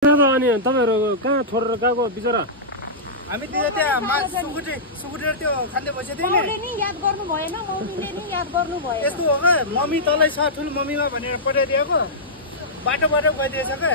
अनि तपाईहरु कहाँ छोडेर गएको बिचरा? हामी त्यहाँ सुकुटी त्यो खान्दै बसेथ्यौँ नि। मौले नि याद गर्नु भएन, मौले नि याद गर्नु भयो। यस्तो हो के मम्मी तलै छ ठुल मम्मीमा भनेर पठाइदिएको बाटो गइदिएछ के।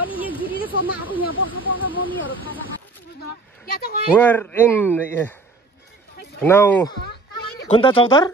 अनि यो गिरीले सोध्न आफू यहाँ बस्नु पर्छ मम्मीहरु खाजा We are in now Kunta Chowdar.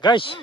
Guys.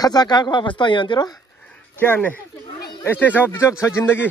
खाजा गएको अवस्था यहाँतिर के गर्ने यस्तै छ बिजोग छ जिन्दगी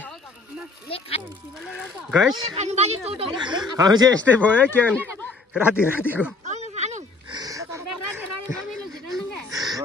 गाइस हामी चाहिँ यस्तै भयो के गर्ने रातिको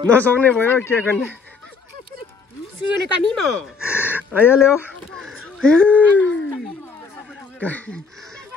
नसक्ने भयो के गर्ने आइहाल्यो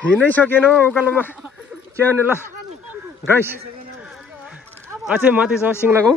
हिँड्नै सकेन उकालोमा के गर्ने ल गाइस अझै माथि छ सिङ्लाको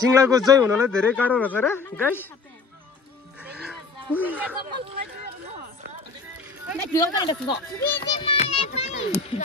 सिङ्लाको जय हुनलाई धेरै गाह्रो रहेछ र गाइस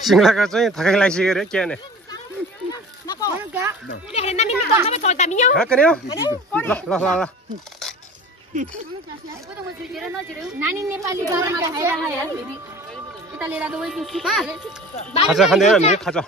सिङ्लाको चाहिँ थकाइ लागिसक्यो रे के भने खाजा खाँदैन हामी खाजा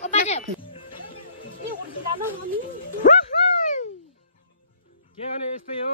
के भने यस्तै हो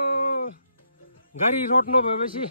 गाडी रोड नभएपछि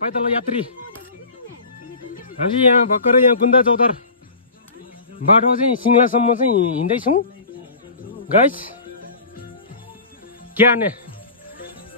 पैदल यात्री हामी यहाँ भर्खरै यहाँ कुन्दा चौधर बाटो चाहिँ सिङ्लासम्म चाहिँ हिँड्दैछौँ गाइस के गर्ने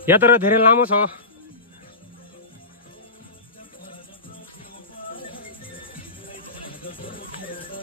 यात्रा धेरै लामो छ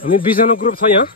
हामी 20 जना ग्रुप छ यहाँ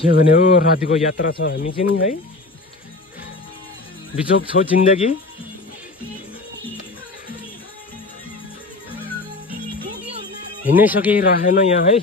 के भने हो रातिको यात्रा छ हामी चाहिँ नि है बिचोक छ जिन्दगी हिँड्नै सकिरहेन यहाँ है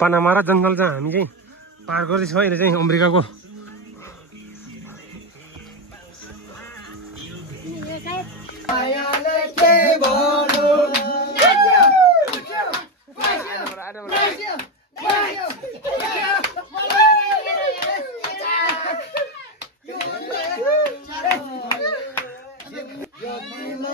पानामारा जङ्गल चाहिँ हामी चाहिँ पार गर्दैछौँ अहिले चाहिँ अमेरिकाको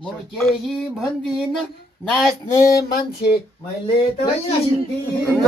म केही भन्दिन नाच्ने मान्छे मैले त चिन्दिन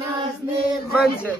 नाच्ने मान्छे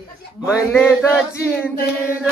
मैले त चिन्दिन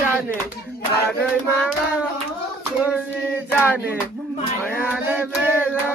जाने बाटोमा जाने मायाले बेला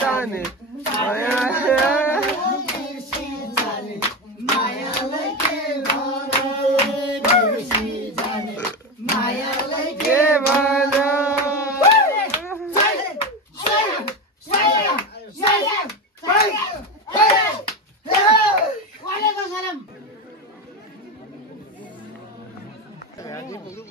जाने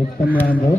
एकदम राम्रो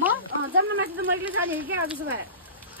म जन्ममाथि त मैले जाने क्या त्यसो भए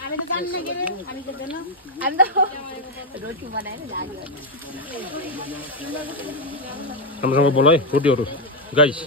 हामी त जान्दैन के रे हामी गर्दैन हामी त रोटी बनाएर लाग्यो राम्रोसँग बोल है रोटीहरू गाइस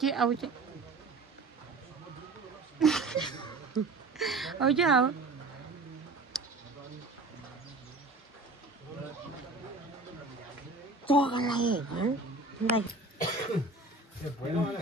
के आउँछ आउँछ आऊ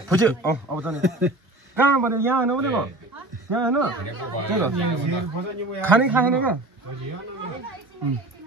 भुजे अब जाने कहाँबाट यहाँ आएन भने यहाँ आएन के त खाने खाएन क्या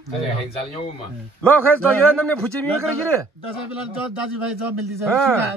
ल खै त यो नम्ने भुचे मिकर के रे दसैँ बेला दाजुभाइ जब मिल्दैछ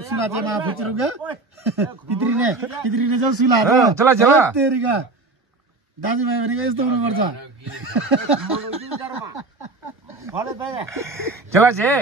सुना चाहिँ फुच्रु क्या पित्रिने जाऊ सुला चला चला तेरिका दाजुभाइ भनेको यस्तो हुनुपर्छ चला छे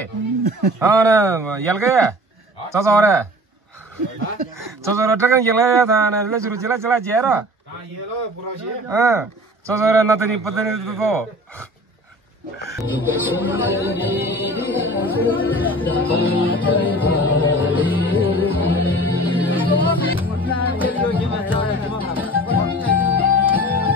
अरे यल गया चचौरा चचौरा टकन गेला थाना ले सुरु चला चला जेरो चचौरा नतनी पतनी को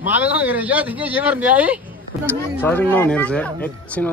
मालगा गरेछ ठिकै छ गर्ने है साइड नहुने रहेछ एकछिन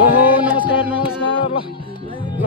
ओहो नमस्कार नमस्कार ल ल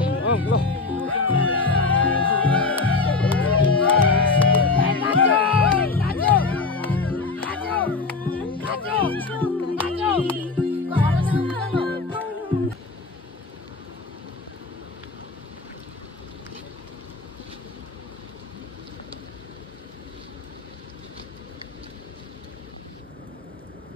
ल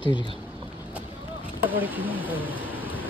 तेरी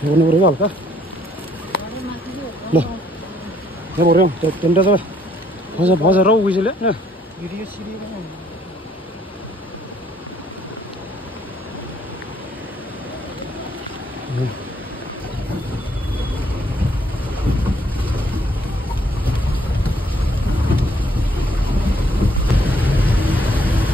ठेवून बरं झालं का ल हे बरं टेंटाचा भाजा भाजा राहू गेले ना भिडियो सिडी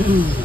Mm-hmm.